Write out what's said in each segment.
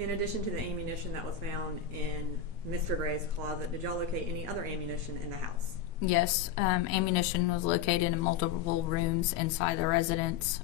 In addition to the ammunition that was found in Mr. Gray's closet, did y'all locate any other ammunition in the house? Yes, ammunition was located in multiple rooms inside the residence,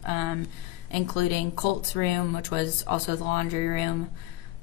including Colt's room, which was also the laundry room.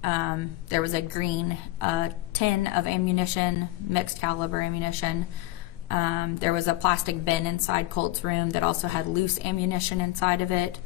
There was a green tin of ammunition, mixed caliber ammunition. There was a plastic bin inside Colt's room that also had loose ammunition inside of it.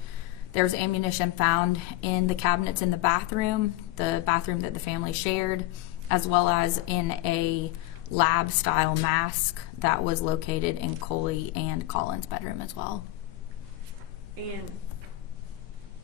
There was ammunition found in the cabinets in the bathroom that the family shared, as well as in a lab-style mask that was located in Coley and Colin's bedroom as well. And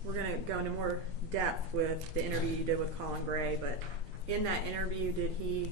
we're going to go into more depth with the interview you did with Colin Gray, but in that interview, did he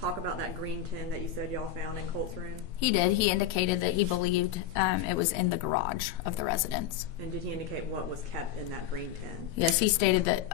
talk about that green tin that you said y'all found in Colt's room? He did. He indicated that he believed it was in the garage of the residence. And did he indicate what was kept in that green tin? Yes, he stated that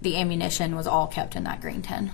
the ammunition was all kept in that green tin.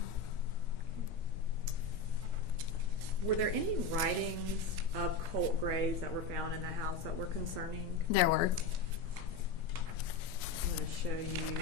Were there any writings of Colt Gray's that were found in the house that were concerning? There were. I'm going to show you.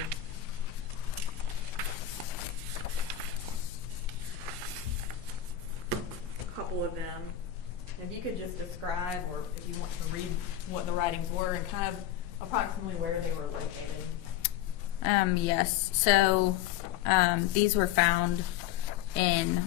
A couple of them. If you could just describe, or if you want to read what the writings were and kind of approximately where they were located. Yes. So these were found in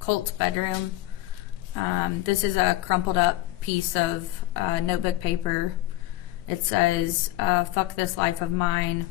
Colt's bedroom. This is a crumpled up piece of notebook paper. It says, "Fuck this life of mine."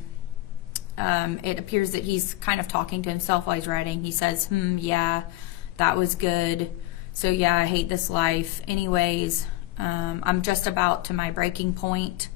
It appears that he's kind of talking to himself while he's writing. He says, yeah, that was good. So yeah, I hate this life. Anyways, I'm just about to my breaking point.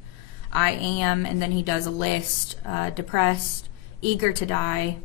I am, and then he does a list, depressed, eager to die,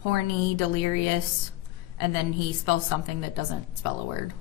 horny, delirious, and then he spells something that doesn't spell a word.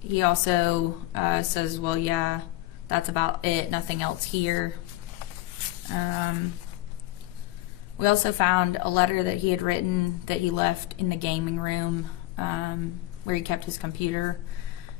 He also says, well, yeah, that's about it, nothing else here. We also found a letter that he had written that he left in the gaming room where he kept his computer.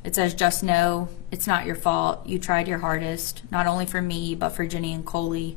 It says, just know it's not your fault. You tried your hardest, not only for me, but for Jenny and Coley.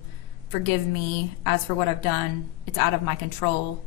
Forgive me. As for what I've done, it's out of my control.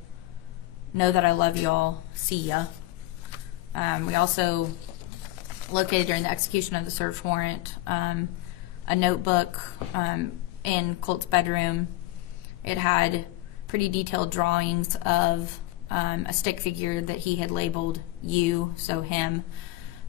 Know that I love y'all. See ya. We also located during the execution of the search warrant a notebook in Colt's bedroom. It had pretty detailed drawings of a stick figure that he had labeled you, so him.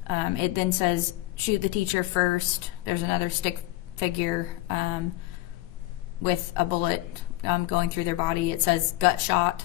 It then says, shoot the teacher first. There's another stick figure with a bullet going through their body. It says gut shot.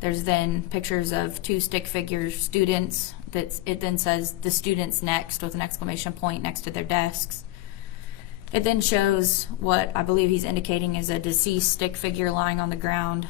There's then pictures of two stick figure students. It then says the students next with an exclamation point next to their desks. It then shows what I believe he's indicating is a deceased stick figure lying on the ground.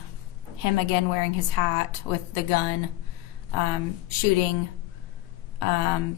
Him again wearing his hat with the gun, shooting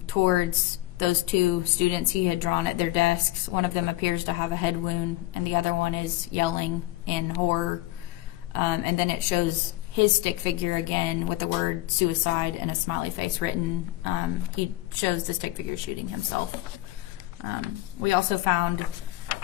towards those two students he had drawn at their desks. One of them appears to have a head wound, and the other one is yelling in horror. And then it shows his stick figure again with the word suicide and a smiley face written. He shows the stick figure shooting himself. We also found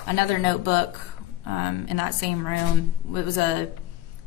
another notebook in that same room. It was a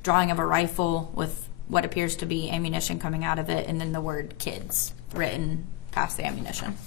drawing of a rifle with what appears to be ammunition coming out of it, and then the word kids written past the ammunition.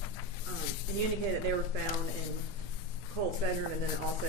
And you indicated that they were found in Colt's bedroom, and then also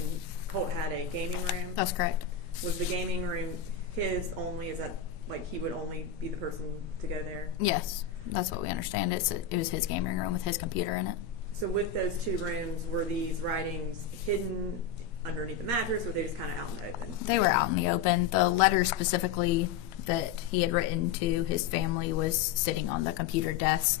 Colt had a gaming room? That's correct. Was the gaming room his only? Is that like he would only be the person to go there? Yes, that's what we understand. It was his gaming room with his computer in it. So with those two rooms, were these writings hidden underneath the mattress, or were they just kind of out in the open? They were out in the open. The letter specifically that he had written to his family was sitting on the computer desk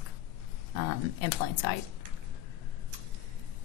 in plain sight.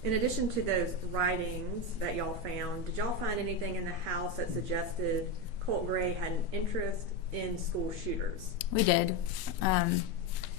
In addition to those writings that y'all found, did y'all find anything in the house that suggested Colt Gray had an interest in school shooters? We did.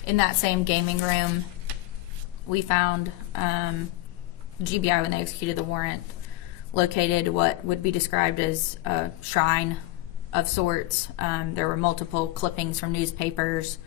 In that same gaming room, we found GBI, when they executed the warrant, located what would be described as a shrine of sorts. There were multiple clippings from newspapers,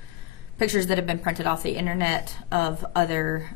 pictures that had been printed off the internet of other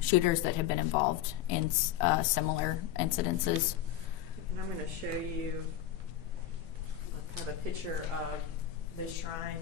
shooters that had been involved in similar incidences. And I'm going to show you kind of a picture of this shrine.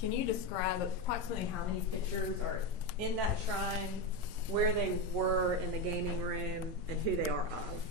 Can you describe approximately how many pictures are in that shrine, where they were in the gaming room, and who they are of?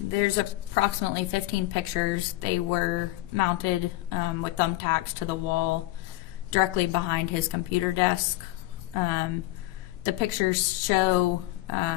There's approximately 15 pictures. They were mounted with thumbtacks to the wall directly behind his computer desk. The pictures show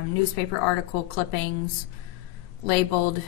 newspaper article clippings labeled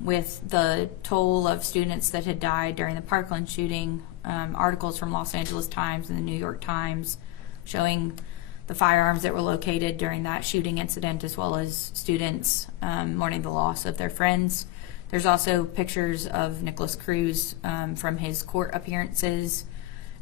with the toll of students that had died during the Parkland shooting, articles from Los Angeles Times and the New York Times showing the firearms that were located during that shooting incident, as well as students mourning the loss of their friends. There's also pictures of Nicholas Cruz from his court appearances,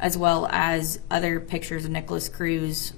as well as other pictures of Nicholas Cruz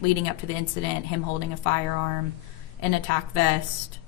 leading up to the incident, him holding a firearm, an attack vest,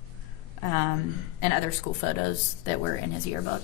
and other school photos that were in his yearbook.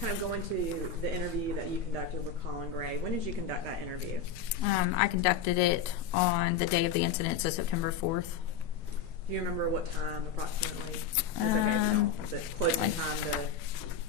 Kind of going to the interview that you conducted with Colin Gray. When did you conduct that interview? I conducted it on the day of the incident, so September 4th. Do you remember what time approximately? It's okay, no. Was it close in time to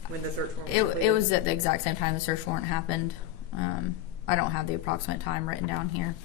when the search warrant was completed? It was at the exact same time the search warrant happened. I don't have the approximate time written down here.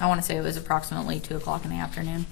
I want to say it was approximately 2 o'clock in the afternoon.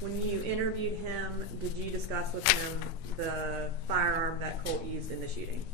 When you interviewed him, did you discuss with him the firearm that Colt used in the shooting?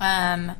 I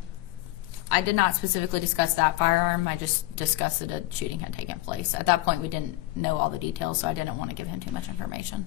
did not specifically discuss that firearm. I just discussed that a shooting had taken place. At that point, we didn't know all the details, so I didn't want to give him too much information.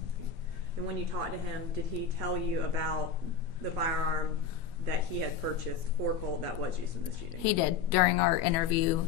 And when you talked to him, did he tell you about the firearm that he had purchased for Colt that was used in the shooting? He did. During our interview,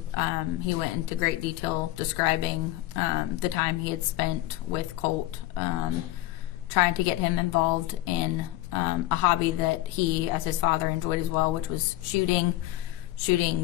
he went into great detail describing the time he had spent with Colt, trying to get him involved in a hobby that he, as his father, enjoyed as well, which was shooting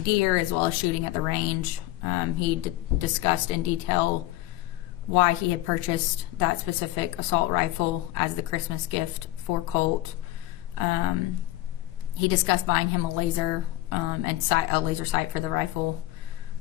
deer as well as shooting at the range. He discussed in detail why he had purchased that specific assault rifle as the Christmas gift for Colt. He discussed buying him a laser and a laser sight for the rifle.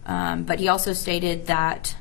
But he also stated that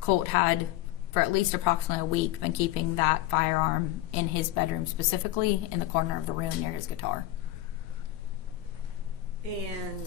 Colt had, for at least approximately a week, been keeping that firearm in his bedroom, specifically in the corner of the room near his guitar. And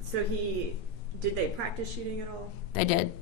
so did they practice shooting at all? They did.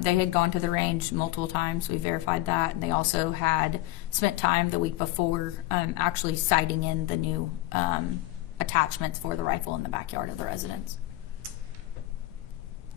They had gone to the range multiple times. We verified that. And they also had spent time the week before actually sighting in the new attachments for the rifle in the backyard of the residence.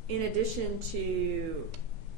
In addition to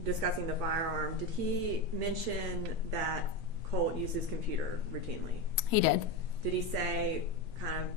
discussing the firearm, did he mention that Colt used his computer routinely? He did. Did he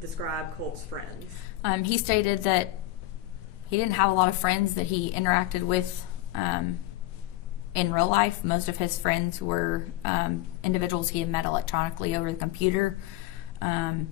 describe Colt's friends? He stated that he didn't have a lot of friends that he interacted with in real life. Most of his friends were individuals he had met electronically over the computer, and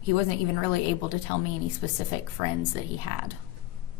he wasn't even really able to tell me any specific friends that he had.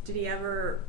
Did he ever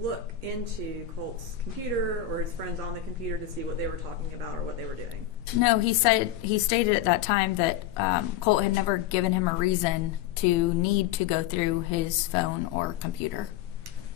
look into Colt's computer or his friends on the computer to see what they were talking about or what they were doing? No, he stated at that time that Colt had never given him a reason to need to go through his phone or computer.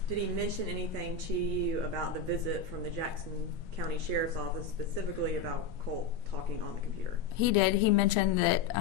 Did he mention anything to you about the visit from the Jackson County Sheriff's Office, specifically about Colt talking on the computer? He did. He mentioned that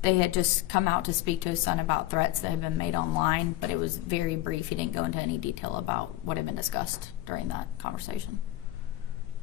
they had just come out to speak to his son about threats that had been made online, but it was very brief. He didn't go into any detail about what had been discussed during that conversation.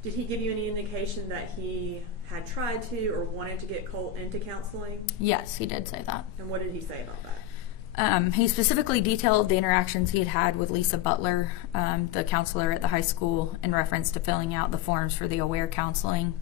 Did he give you any indication that he had tried to or wanted to get Colt into counseling? Yes, he did say that. And what did he say about that? He specifically detailed the interactions he had had with Lisa Butler, the counselor at the high school, in reference to filling out the forms for the AWARE counseling.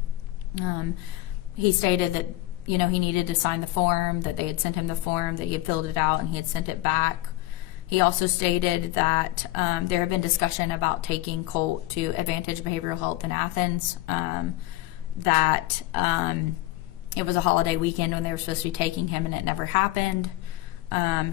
He stated that he needed to sign the form, that they had sent him the form, that he had filled it out, and he had sent it back. He also stated that there had been discussion about taking Colt to Advantage Behavioral Health in Athens, that it was a holiday weekend when they were supposed to be taking him and it never happened.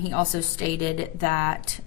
He also stated that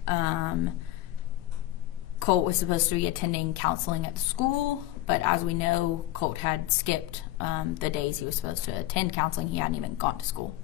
Colt was supposed to be attending counseling at the school, but as we know, Colt had skipped the days he was supposed to attend counseling. He hadn't even gone to school.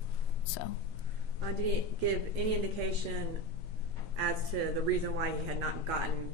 So, did he give any indication as to the reason why he had not gotten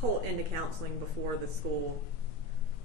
Colt into counseling before the school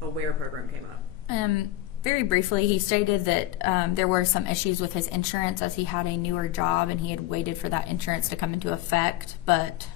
aware program came up. Very briefly, he stated that there were some issues with his insurance as he had a newer job and he had waited for that insurance to come into effect. But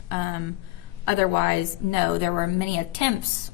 otherwise, no, there were many attempts.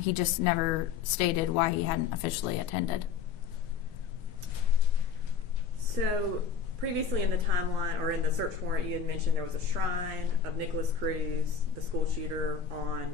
He just never stated why he hadn't officially attended. So previously in the timeline or in the search warrant, you had mentioned there was a shrine of Nicholas Cruz, the school shooter, on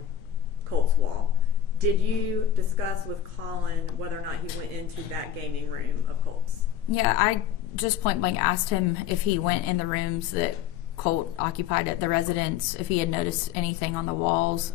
Colt's wall. Did you discuss with Colin whether or not he went into that gaming room of Colt's? Yeah, I just point blank asked him if he went in the rooms that Colt occupied at the residence, if he had noticed anything on the walls.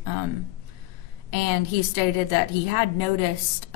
And he stated that he had noticed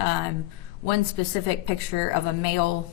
one specific picture of a male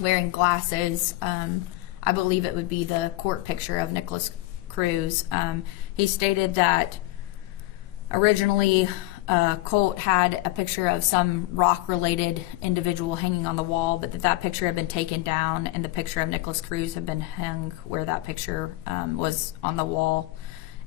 wearing glasses. I believe it would be the court picture of Nicholas Cruz. He stated that originally Colt had a picture of some rock-related individual hanging on the wall, but that picture had been taken down and the picture of Nicholas Cruz had been hung where that picture was on the wall.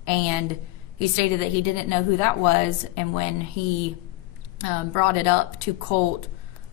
And he stated that he didn't know who that was, and when he brought it up to Colt,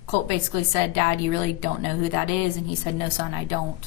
Colt basically said, "Dad, you really don't know who that is?" And he said, "No, son, I don't."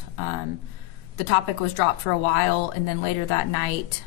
The topic was dropped for a while, and then later that night,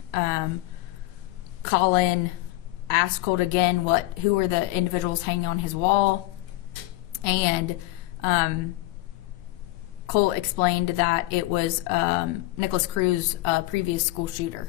Colin asked Colt again who were the individuals hanging on his wall, and Colt explained that it was Nicholas Cruz, a previous school shooter.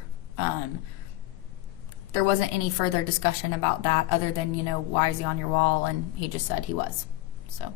There wasn't any further discussion about that other than, why is he on your wall? And he just said he was. So,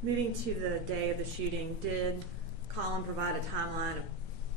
moving to the day of the shooting, did Colin provide a timeline of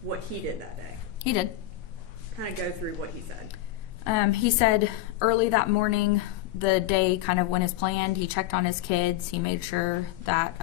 what he did that day? He did. Kind of go through what he said. He said early that morning, the day kind of went as planned. He checked on his kids. He made sure that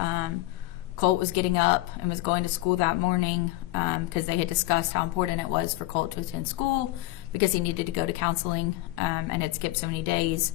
Colt was getting up and was going to school that morning because they had discussed how important it was for Colt to attend school because he needed to go to counseling and had skipped so many days.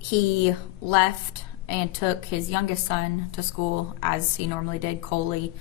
He left and took his youngest son to school as he normally did, Coley.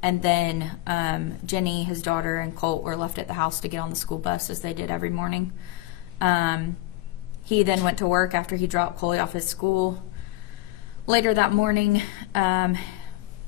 And then Jenny, his daughter, and Colt were left at the house to get on the school bus as they did every morning. He then went to work after he dropped Coley off at school. Later that morning,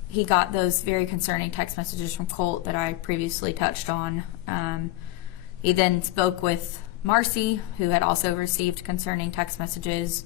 he got those very concerning text messages from Colt that I previously touched on. He then spoke with Marcy, who had also received concerning text messages.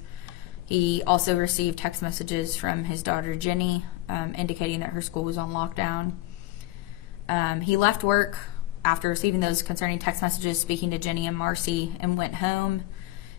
He also received text messages from his daughter Jenny, indicating that her school was on lockdown. He left work after receiving those concerning text messages, speaking to Jenny and Marcy, and went home.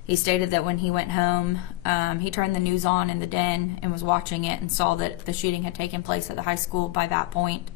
He stated that when he went home, he turned the news on in the den and was watching it and saw that the shooting had taken place at the high school by that point.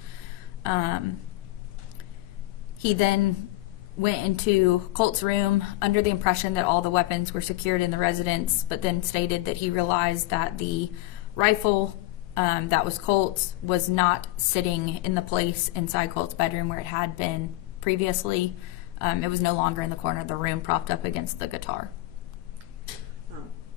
He then went into Colt's room under the impression that all the weapons were secured in the residence, but then stated that he realized that the rifle that was Colt's was not sitting in the place inside Colt's bedroom where it had been previously. It was no longer in the corner of the room propped up against the guitar.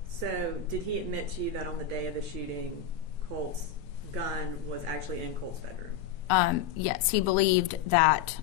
So did he admit to you that on the day of the shooting, Colt's gun was actually in Colt's bedroom? Yes, he believed that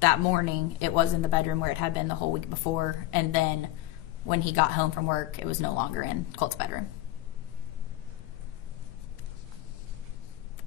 that morning it was in the bedroom where it had been the whole week before, and then when he got home from work, it was no longer in Colt's bedroom.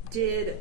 Did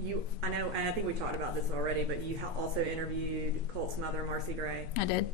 you, I know, and I think we talked about this already, but you also interviewed Colt's mother, Marcy Gray. I did.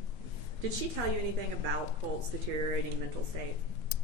Did she tell you anything about Colt's deteriorating mental state?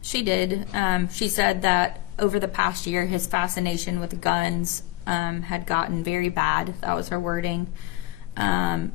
She did. She said that over the past year, his fascination with guns had gotten very bad. That was her wording.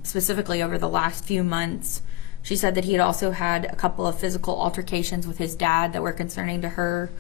Specifically over the last few months. She said that he had also had a couple of physical altercations with his dad that were concerning to her.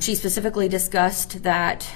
She specifically discussed that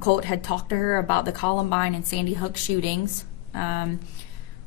Colt had talked to her about the Columbine and Sandy Hook shootings.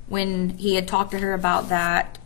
When he had talked to her about that,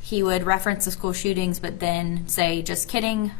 he would reference the school shootings but then say, just kidding,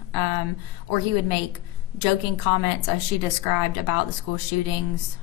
or he would make joking comments as she described about the school shootings.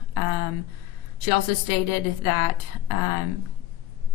She also stated that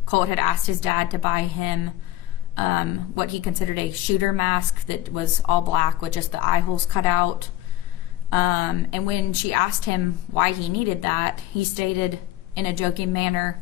Colt had asked his dad to buy him what he considered a shooter mask that was all black with just the eye holes cut out. And when she asked him why he needed that, he stated in a joking manner,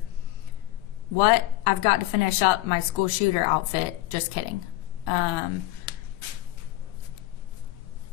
"What? I've got to finish up my school shooter outfit. Just kidding."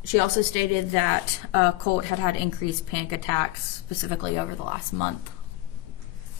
She also stated that Colt had increased panic attacks, specifically over the last month.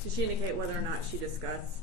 Did she indicate whether or not she discussed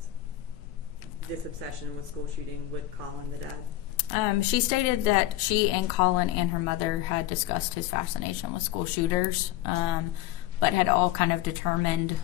this obsession with school shooting with Colin, the dad? She stated that she and Colin and her mother had discussed his fascination with school shooters, but had all kind of determined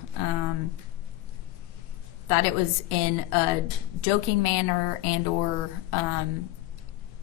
that it was in a joking manner and or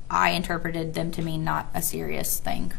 I interpreted them to mean not a serious thing.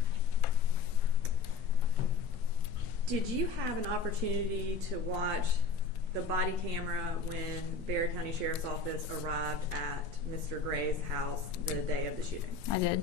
Did you have an opportunity to watch the body camera when Bexar County Sheriff's Office arrived at Mr. Gray's house the day of the shooting? I did.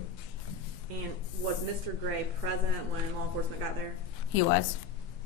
And was Mr. Gray present when law enforcement got there? He was.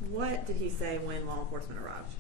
What did he say when law enforcement arrived?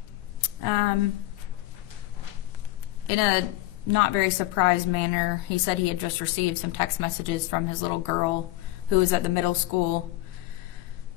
In a not very surprised manner, he said he had just received some text messages from his little girl who was at the middle school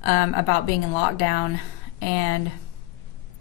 about being in lockdown, and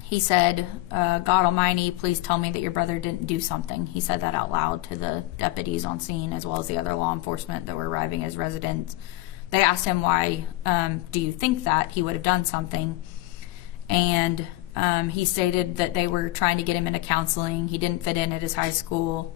he said, "God Almighty, please tell me that your brother didn't do something." He said that out loud to the deputies on scene as well as the other law enforcement that were arriving as residents. They asked him, "Why do you think that he would have done something?" And he stated that they were trying to get him into counseling. He didn't fit in at his high school.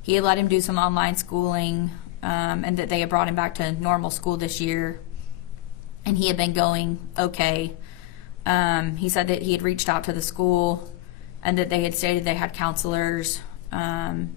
He had let him do some online schooling, and that they had brought him back to normal school this year, and he had been going okay. He said that he had reached out to the school and that they had stated they had counselors, that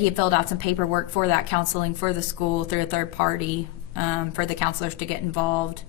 he had filled out some paperwork for that counseling for the school through a third party for the counselors to get involved.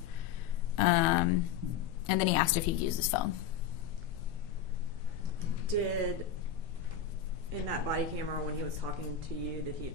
And then he asked if he could use his phone. Did, in that body camera when he was talking to you, did he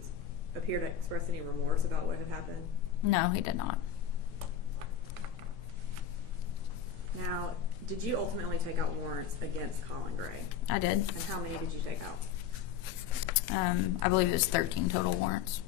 appear to express any remorse about what had happened? No, he did not. Now, did you ultimately take out warrants against Colin Gray? I did. And how many did you take out? I believe it was 13 total warrants.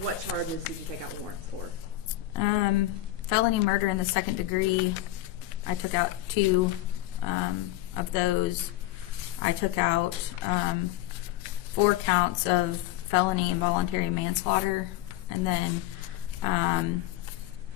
What charges did you take out warrants for? Felony murder in the second degree. I took out 2 of those. I took out 4 counts of felony involuntary manslaughter, and then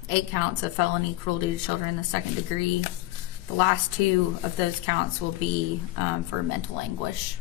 8 counts of felony cruelty to children in the second degree. The last 2 of those counts will be for mental anguish.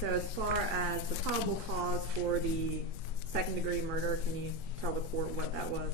So as far as the probable cause for the second degree murder, can you tell the court what that was?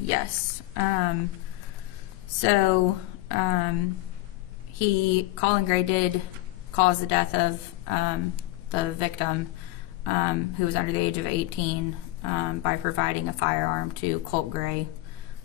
Yes. Colin Gray did cause the death of the victim, who was under the age of 18, by providing a firearm to Colt Gray,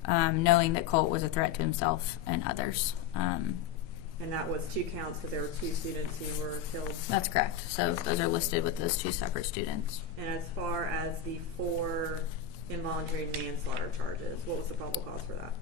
knowing that Colt was a threat to himself and others. And that was 2 counts because there were 2 students who were killed? That's correct. So those are listed with those 2 separate students. And as far as the 4 involuntary manslaughter charges, what was the probable cause for that?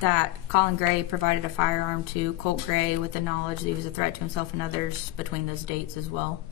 That Colin Gray provided a firearm to Colt Gray with the knowledge that he was a threat to himself and others between those dates as well.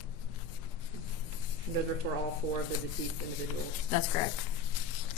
And those are for all 4 of the deceased individuals? That's correct.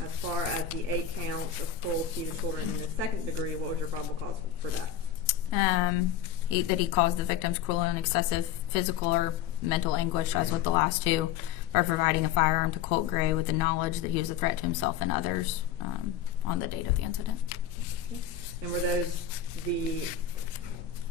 As far as the 8 counts of cruelty to children in the second degree, what was your probable cause for that? That he caused the victims cruel and excessive physical or mental anguish, as with the last 2, by providing a firearm to Colt Gray with the knowledge that he was a threat to himself and others on the date of the incident. And were those the,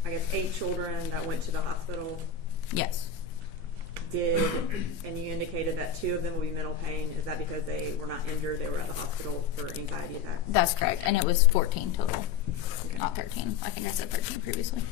8 children that went to the hospital? Yes. And you indicated that 2 of them will be mental pain. Is that because they were not injured, they were at the hospital for anxiety attacks? That's correct, and it was 14 total, not 13. I think I said 13 previously.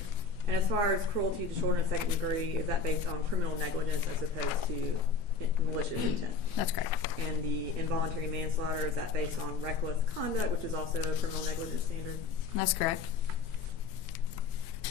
And as far as cruelty to children in second degree, is that based on criminal negligence as opposed to malicious intent? That's correct. And the involuntary manslaughter, is that based on reckless conduct, which is also a criminal negligence standard? That's correct.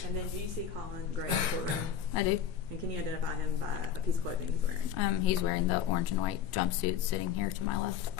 And then do you see Colin Gray in the courtroom? I do. And can you identify him by a piece of clothing he's wearing? He's wearing the orange and white jumpsuit sitting here to my left.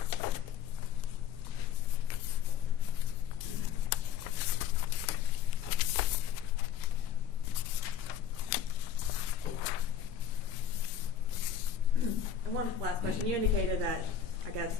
I want to last question. You indicated that, I guess,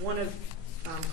one of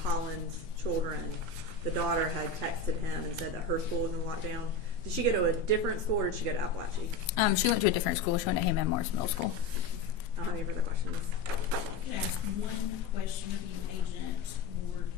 Colin's children, the daughter, had texted him and said that her school was in lockdown. Did she go to a different school, or did she go to Apalachee? She went to a different school. She went to Hayman Morris Middle School. I don't have any further questions. Could I ask one question of you, Agent Ward?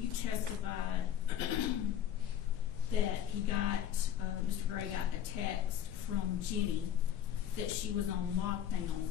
You testified that Mr. Gray got a text from Jenny that she was on lockdown,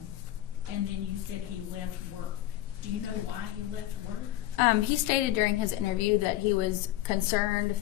and then you said he left work. Do you know why he left work? He stated during his interview that he was concerned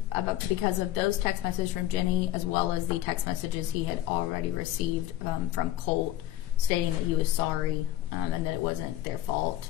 because of those text messages from Jenny, as well as the text messages he had already received from Colt, stating that he was sorry and that it wasn't their fault.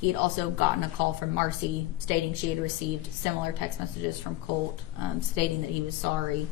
He had also gotten a call from Marcy stating she had received similar text messages from Colt, stating that he was sorry.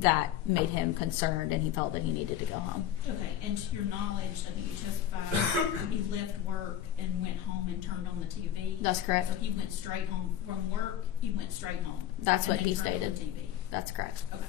That made him concerned, and he felt that he needed to go home. Okay, and to your knowledge, I think you testified he left work and went home and turned on the TV. That's correct. So he went straight home from work. He went straight home. That's what and he then turned on stated. the TV. That's correct. Okay.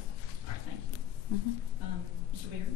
All right. Thank you. Mr. Beard.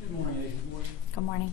Good morning, Agent Ward. Good morning.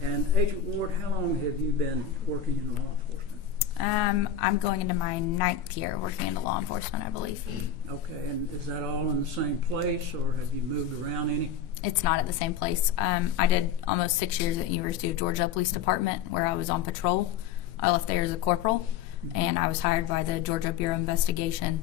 And Agent Ward, how long have you been working in law enforcement? I'm going into my 9th year working into law enforcement, I believe. Okay, and is that all in the same place, or have you moved around any? It's not at the same place. I did almost 6 years at University of Georgia Police Department, where I was on patrol. I left there as a corporal, and I was hired by the Georgia Bureau of Investigation,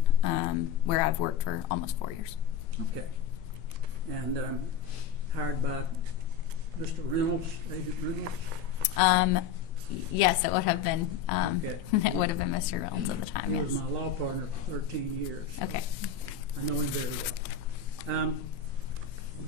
where I've worked for almost 4 years. Okay. And hired by Mr. Reynolds, Agent Reynolds? Yes, it would have been. Okay. It would have been Mr. Reynolds at the time. He Yes. was my law partner for 13 years. Okay. I know him very well.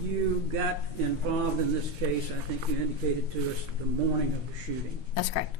You got involved in this case, I think you indicated to us, the morning of the shooting. That's correct.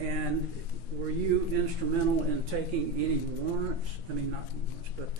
And were you instrumental in taking any warrants? I mean, not warrants, but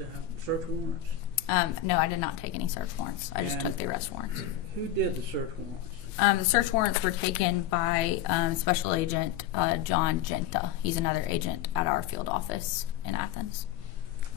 search warrants? No, I did not take any search warrants. I just took the arrest warrants. Who did the search warrants? The search warrants were taken by Special Agent John Genta. He's another agent at our field office in Athens.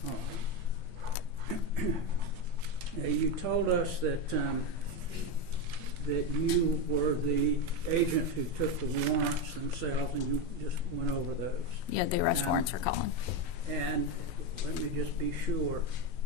All right. Now, you told us that that you were the agent who took the warrants themselves, and you just went over those. Yeah, the arrest warrants for Colin. And let me just be sure,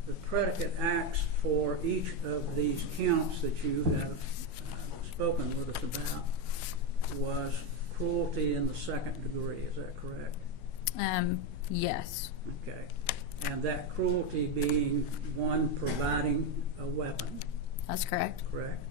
the predicate acts for each of these counts that you have spoken with us about was cruelty in the second degree, is that correct? Yes. Okay. And that cruelty being, one, providing a weapon, That's correct. correct?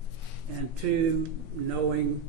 And two, knowing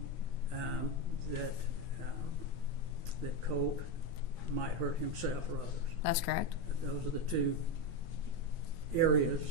that Colt might hurt himself or others. That's correct. Those are the two areas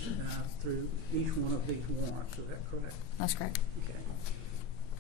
through each one of these warrants, is that correct? That's correct. Okay.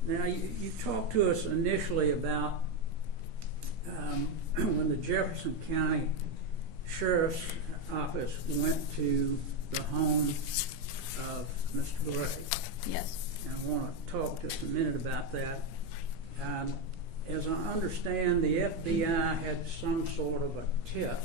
Now, you talked to us initially about when the Jefferson County Sheriff's Office went to the home of Mr. Gray. Yes. And I want to talk just a minute about that. As I understand, the FBI had some sort of a tip,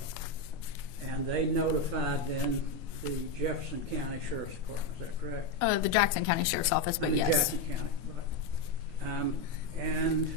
and they notified then the Jefferson County Sheriff's Department, is that correct? The Jackson County Sheriff's Office, but The yes. Jackson County, right. And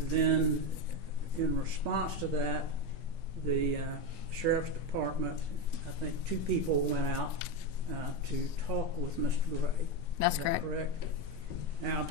then in response to that, the Sheriff's Department, I think 2 people went out to talk with Mr. Gray. That's Is that correct. correct? Now,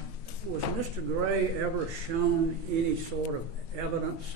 was Mr. Gray ever shown any sort of evidence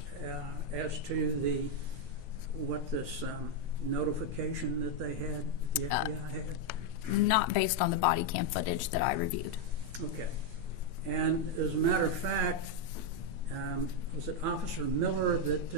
as to what this notification that they had, that the FBI had? Not based on the body cam footage that I reviewed. Okay. And as a matter of fact, was it Officer Miller that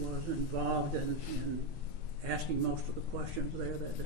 was involved in asking most of the questions there that day?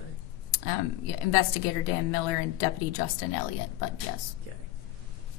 Yeah, Investigator Dan Miller and Deputy Justin Elliott, but yes. Okay.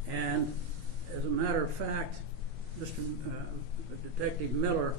And as a matter of fact, Detective Miller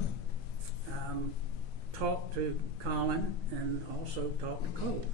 talked to Colin and also talked to Colt.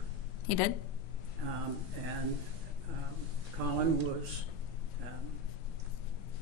He did? And Colin was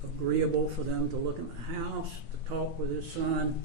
agreeable for them to look in the house, to talk with his son?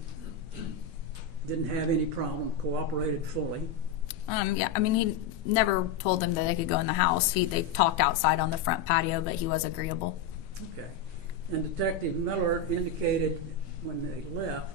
Didn't have any problem, cooperated fully? Yeah, I mean, he never told them that they could go in the house. They talked outside on the front patio, but he was agreeable. Okay. And Detective Miller indicated when they left,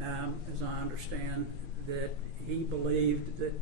as I understand, that he believed that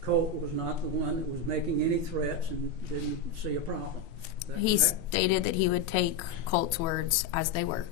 Colt was not the one that was making any threats and didn't see a problem. Is that He correct? stated that he would take Colt's words as they were.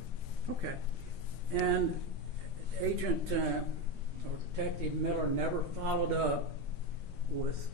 Okay. And Agent or Detective Miller never followed up with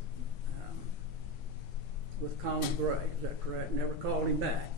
Colin Gray. Is that correct? Never called him back.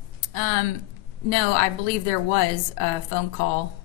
No, I believe there was a phone call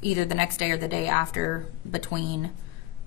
either the next day or the day after between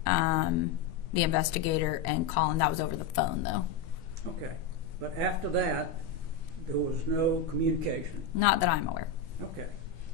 the investigator and Colin. That was over the phone, though. Okay. But after that, there was no communication. Not that I'm aware. Okay.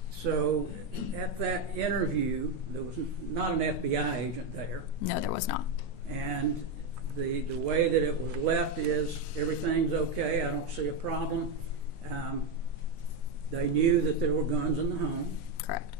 So at that interview, there was not an FBI agent there. No, there was not. And the way that it was left is everything's okay, I don't see a problem. They knew that there were guns in the home, Correct.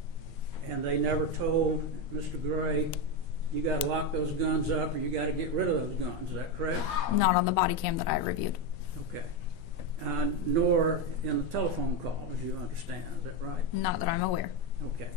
and they never told Mr. Gray, you got to lock those guns up or you got to get rid of those guns. Is that correct? Not on the body cam that I reviewed. Okay. Nor in the telephone call, as you understand. Is that right? Not that I'm aware. Okay.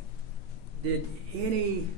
Did any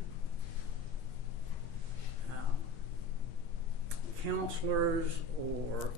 counselors or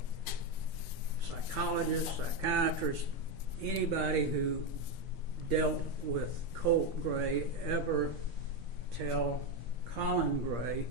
psychologists, psychiatrists, anybody who dealt with Colt Gray ever tell Colin Gray,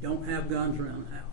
don't have guns around the house?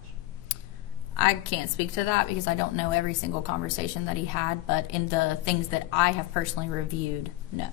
I can't speak to that because I don't know every single conversation that he had, but in the things that I have personally reviewed, no.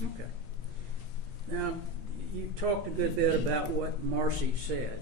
Okay. Now, you talked a good bit about what Marcy said.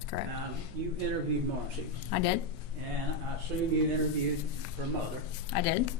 That's correct. You interviewed Marcy, I did. and I assume you interviewed her mother. I did.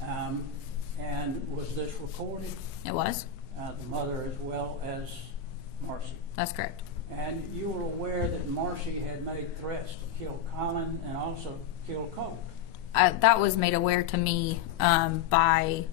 And was this recorded? It was. The mother as well as Marcy. That's correct. And you were aware that Marcy had made threats to kill Colin and also kill Colt. That was made aware to me by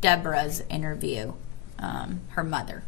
Deborah's interview, her mother.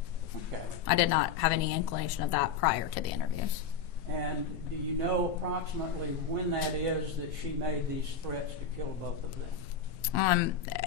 Okay. I did not have any inclination of that prior to the interviews. And do you know approximately when that is that she made these threats to kill both of them?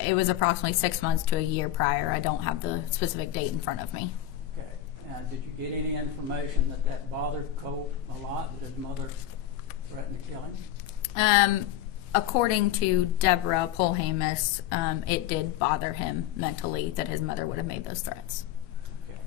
It was approximately 6 months to a year prior. I don't have the specific date in front of me. Okay. Did you get any information that bothered Colt a lot, that his mother threatened to kill him? According to Deborah Polhamus, it did bother him mentally that his mother would have made those threats. Okay.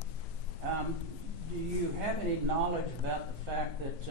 Do you have any knowledge about the fact that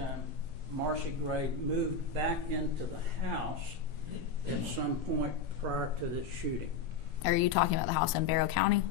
Marcy Gray moved back into the house at some point prior to this shooting? Are you talking about the house in Barrow County?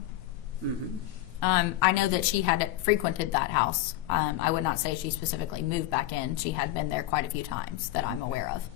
Mm-hmm. I know that she had frequented that house. I would not say she specifically moved back in. She had been there quite a few times that I'm aware of.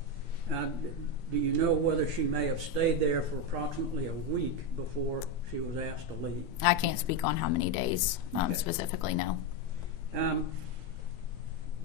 Do you know whether she may have stayed there for approximately a week before she was asked to leave? I can't speak on how many days Okay. specifically, no.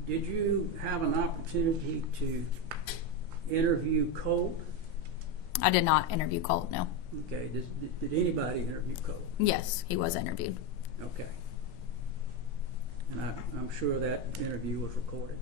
Did you have an opportunity to interview Colt? I did not interview Colt, no. Okay. Did anybody interview Colt? Yes, he was interviewed. Okay. And I'm sure that interview was recorded.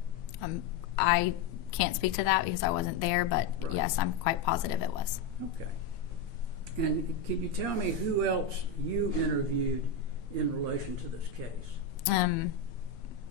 I can't speak to that because I wasn't there, but Right. yes, I'm quite positive it was. Okay. And can you tell me who else you interviewed in relation to this case?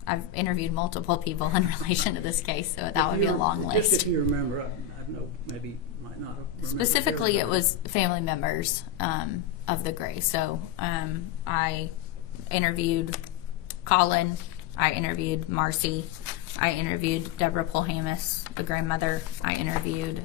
I've interviewed multiple people in relation to this case, so that would be a long Just list. if you remember, I know maybe might not have remembered. Specifically, it everybody. was family members of the Gray. So I interviewed Colin, I interviewed Marcy, I interviewed Deborah Polhamus, the grandmother. I interviewed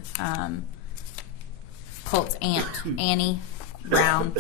Colt's aunt, Annie Brown,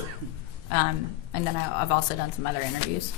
and then I've also done some other interviews.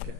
Okay.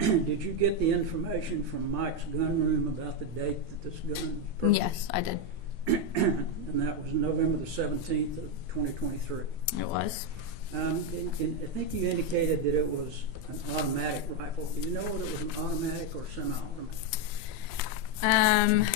Did you get the information from Mike's gun room about the date that this gun was purchased? Yes, I did. And that was November the 17th of 2023. It was. And I think you indicated that it was an automatic rifle. Do you know whether it was an automatic or semi-automatic?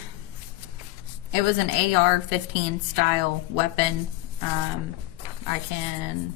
It was an AR-15 style weapon. I can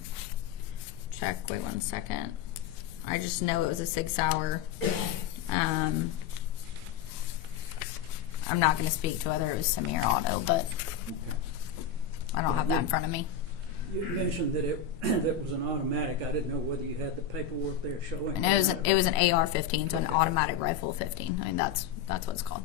check. Wait 1 second. I just know it was a Sig Sauer. I'm not going to speak to whether it was semi or auto, but I don't have that in front of me. You mentioned that that was an automatic. I didn't know whether you had the paperwork there showing. And it was an AR-15, so an automatic rifle 15. I mean, that's what it's called.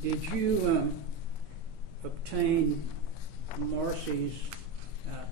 Did you obtain Marcy's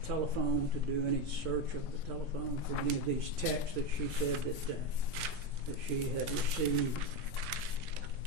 telephone to do any search of the telephone for any of these texts that she said that she had received?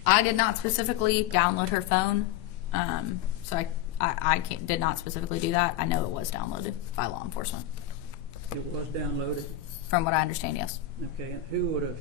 I did not specifically download her phone, so I did not specifically do that. I know it was downloaded by law enforcement. It was downloaded? From what I understand, yes. Okay, and who would have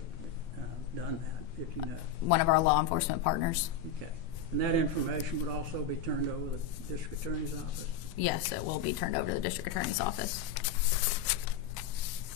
done that, if you know? One of our law enforcement partners. Okay, and that information would also be turned over to the district attorney's office? Yes, it will be turned over to the district attorney's office.